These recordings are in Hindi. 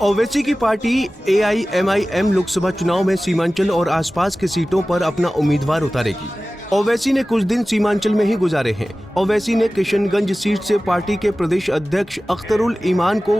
ओवैसी की पार्टी AIMIM लोकसभा चुनाव में सीमांचल और आसपास के सीटों पर अपना उम्मीदवार उतारेगी। ओवैसी ने कुछ दिन सीमांचल में ही गुजारे हैं। ओवैसी ने किशनगंज सीट से पार्टी के प्रदेश अध्यक्ष अख्तरुल ईमान को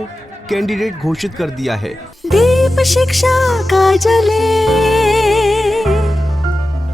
कैंडिडेट घोषित कर दिया है। दीप शिक्षा का जले,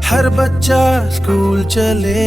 हर बच्चा स्कूल चले,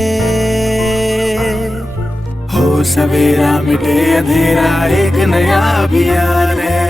हो सवेरा मिटे अंधेरा, एक नया अभियान है।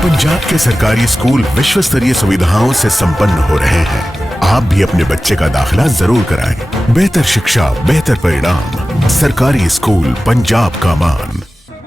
पंजाब के सरकारी स्कूल विश्व स्तरीय सुविधाओं से संपन्न हो रहे हैं। आप भी अपने बच्चे का दाखिला जरूर कराएं। बेहतर शिक्षा, बेहतर परिणाम, सरकारी स्कूल पंजाब का मान।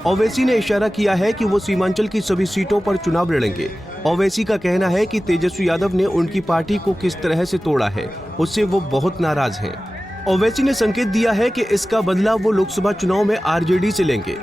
ओवैसी ने इशारा किया है कि वो सीमांचल की सभी सीटों पर चुनाव लड़ेंगे। ओवैसी का कहना है कि तेजस्वी यादव ने उनकी पार्टी को किस तरह से तोड़ा है, उससे वो बहुत नाराज हैं। ओवैसी ने संकेत दिया है कि इसका बदला वो लोकसभा चुनाव में RJD से लेंगे।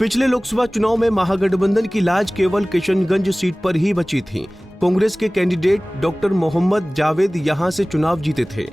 पिछले लोकसभा चुनाव में महागठबंधन की लाज केवल किशनगंज सीट पर ही बची थी। कांग्रेस के कैंडिडेट डॉक्टर मोहम्मद जावेद यहां से चुनाव जीते थे।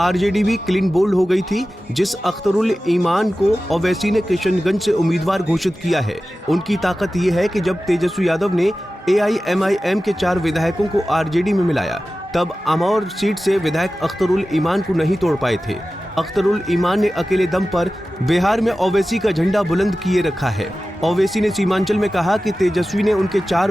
RJD भी क्लीन बोल्ड हो गई थी, जिस अख्तरुल ईमान को ओवैसी ने किशनगंज से उम्मीदवार घोषित किया है। उनकी ताकत ये है कि जब तेजस्वी यादव ने AIMIM के 4 विधायकों को RJD में मिलाया, तब अमौर सीट से विधायक अख्तरुल ईमान को नहीं तोड़ पाए थे। अख्तरुल ईमान ने अकेले दम पर बिहार में ओवैसी का झंडा बुलंद किए रखा है। ओवैसी ने सीमांचल में कहा कि तेजस्वी ने उनके 4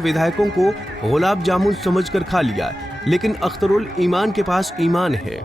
विधायकों को गुलाब जामुन समझकर खा लिया, लेकिन अख्तरुल ईमान के पास ईमान है।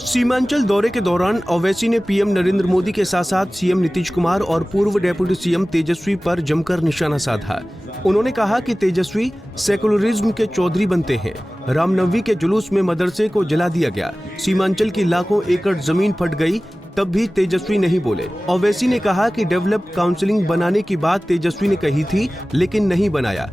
सीमांचल दौरे के दौरान ओवैसी ने PM नरेंद्र मोदी के साथ साथ CM नीतीश कुमार और पूर्व डेप्यूटी CM तेजस्वी पर जमकर निशाना साधा। उन्होंने कहा कि तेजस्वी सेकुलरिज्म के चौधरी बनते हैं। रामनवमी के जुलूस में मदरसे को जला दिया गया। सीमांचल की लाखों एकड़ जमीन फट गई, तब भी तेजस्वी नहीं बोले। ओवैसी ने कहा कि डेवलप काउंसिलिंग बनाने की बात तेजस्वी ने कही थी, लेकिन नहीं बनाया।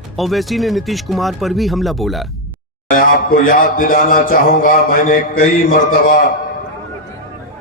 ओवैसी ने नीतीश कुमार पर भी हमला बोला। मैं आपको याद दिलाना चाहूंगा, मैंने कई मर्तबा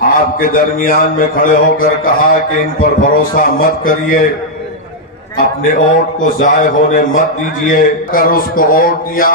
आपके दरमियान में खड़े होकर कहा कि इन पर भरोसा मत करिए, अपने वोट को जाय होने मत दीजिए। कर उसको वोट दिया,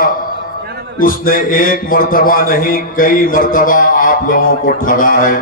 उसने एक मर्तबा नहीं कई मर्तबा आप लोगों को ठगा है।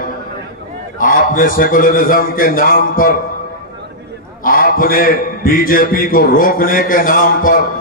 आपने सेकुलरिज्म के नाम पर, आपने बीजेपी को रोकने के नाम पर,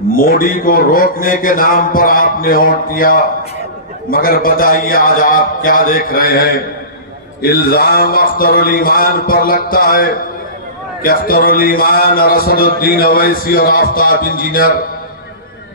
मोदी को रोकने के नाम पर आपने वोट दिया। मगर बताइए आज आप क्या देख रहे हैं? इल्जाम अख्तरुल ईमान पर लगता है कि अख्तरुल ईमान और असदुद्दीन ओवैसी और आफ्ताब इंजीनियर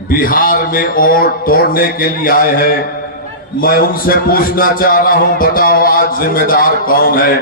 बिहार में वोट तोड़ने के लिए आए हैं। मैं उनसे पूछना चाह रहा हूं, बताओ आज जिम्मेदार कौन है?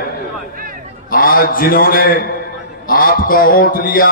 आज जिन्होंने आपका वोट लिया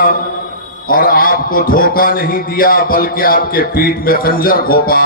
और आपको धोखा नहीं दिया बल्कि आपके पीठ में खंजर घोंपा,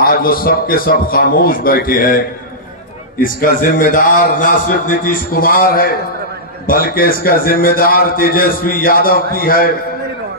आज वो सब के सब खामोश बैठे हैं। इसका जिम्मेदार ना सिर्फ नीतीश कुमार है, बल्कि इसका जिम्मेदार तेजस्वी यादव भी है।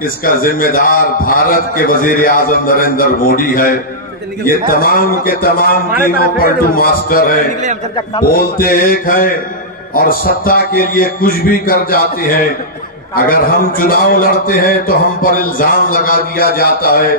इसका जिम्मेदार भारत के वजीर आजम नरेंद्र मोदी है। ये तमाम के तमाम तीनों पलटू मास्टर हैं, बोलते एक हैं और सत्ता के लिए कुछ भी कर जाते हैं। अगर हम चुनाव लड़ते हैं तो हम पर इल्जाम लगा दिया जाता है,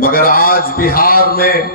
मगर आज बिहार में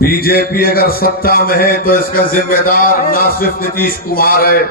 बीजेपी अगर सत्ता में है तो इसका जिम्मेदार ना सिर्फ नीतीश कुमार है,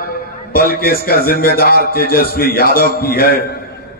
बल्कि इसका जिम्मेदार तेजस्वी यादव भी है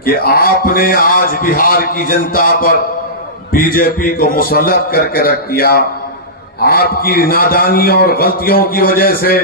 कि आपने आज बिहार की जनता पर बीजेपी को मुसल्लत करके रख दिया। आपकी नादानियों और गलतियों की वजह से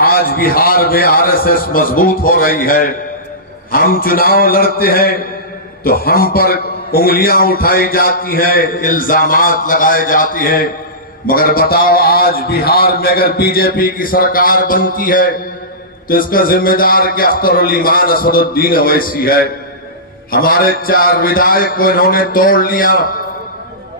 आज बिहार में RSS मजबूत हो रही है। हम चुनाव लड़ते हैं तो हम पर उंगलियां उठाई जाती हैं, इल्जामात लगाए जाते हैं, मगर बताओ आज बिहार में अगर बीजेपी की सरकार बनती है तो इसका जिम्मेदार क्या अख्तरुल ईमान असदुद्दीन ओवैसी है। हमारे 4 विधायक को इन्होंने तोड़ लिया।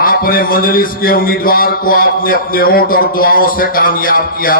आपने मजलिस के उम्मीदवार को आपने अपने वोट और दुआओं से कामयाब किया।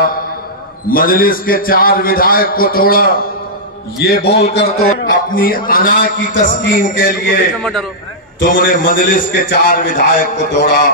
मजलिस के 4 विधायक को तोड़ा, ये बोलकर तो अपनी अना की तस्कीन के लिए तुमने मजलिस के 4 विधायक को तोड़ा।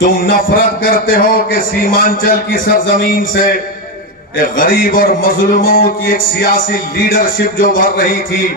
तुम नफरत करते हो कि सीमांचल की सरजमीन से एक गरीब और मजलूमों की एक सियासी लीडरशिप जो भर रही थी,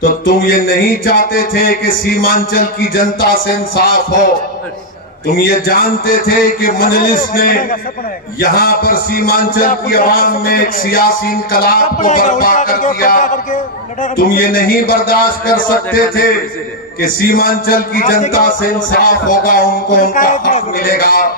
तो तुम ये नहीं चाहते थे कि सीमांचल की जनता से इंसाफ हो। तुम ये जानते थे कि मजलिस ने यहाँ पर सीमांचल की आवाम में एक सियासी इनकलाब को बर्पा कर तुम ये नहीं बर्दाश्त कर सकते थे कि सीमांचल की जनता से इंसाफ होगा, उनको उनका हक मिलेगा,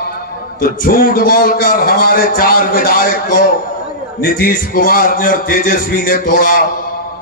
तो झूठ बोलकर हमारे 4 विधायक को नीतीश कुमार ने और तेजस्वी ने तोड़ा।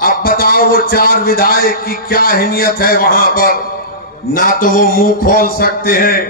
अब बताओ वो 4 विधायक की क्या अहमियत है वहां पर? ना तो वो मुंह खोल सकते हैं,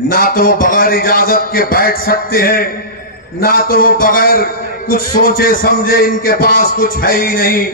ना तो वो बगैर इजाजत के बैठ सकते हैं, ना तो वो बगैर कुछ सोचे समझे, इनके पास कुछ है ही नहीं।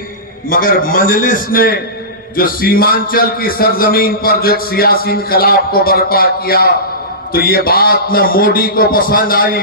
मगर मजलिस ने जो सीमांचल की सरजमीन पर जो एक सियासी इनकलाब को बर्पा किया, तो ये बात न मोदी को पसंद आई,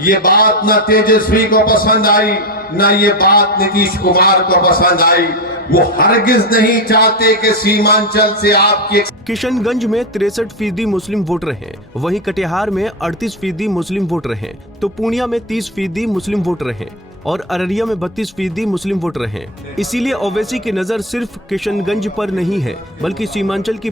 ये बात न तेजस्वी को पसंद आई, न ये बात नीतीश कुमार को पसंद आई। वो हरगिज नहीं चाहते कि सीमांचल से आपकी। किशनगंज में 63% मुस्लिम वोटर हैं, वहीं कटिहार में 38% मुस्लिम वोटर हैं, तो पूर्णिया में 30% मुस्लिम वोटर हैं और अररिया में 32% मुस्लिम वोटर हैं। इसीलिए ओवैसी की नजर सिर्फ किशनगंज पर नहीं है, बल्कि सीमांचल की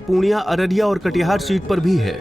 पूर्णिया, अररिया और कटिहार सीट पर भी है।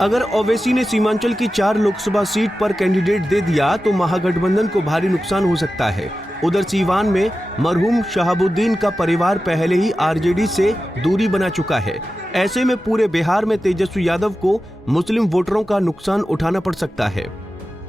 अगर ओवैसी ने सीमांचल की 4 लोकसभा सीट पर कैंडिडेट दे दिया तो महागठबंधन को भारी नुकसान हो सकता है। उधर सीवान में मरहूम शहाबुद्दीन का परिवार पहले ही आरजेडी से दूरी बना चुका है। ऐसे में पूरे बिहार में तेजस्वी यादव को मुस्लिम वोटरों का नुकसान उठाना पड़ सकता है।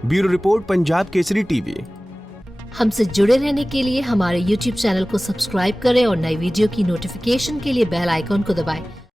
Bureau report, Punjab Kesari TV. हमसे जुड़े रहने के लिए हमारे YouTube चैनल को सब्सक्राइब करें और नई वीडियो की नोटिफिकेशन के लिए बेल आइकॉन को दबाएं।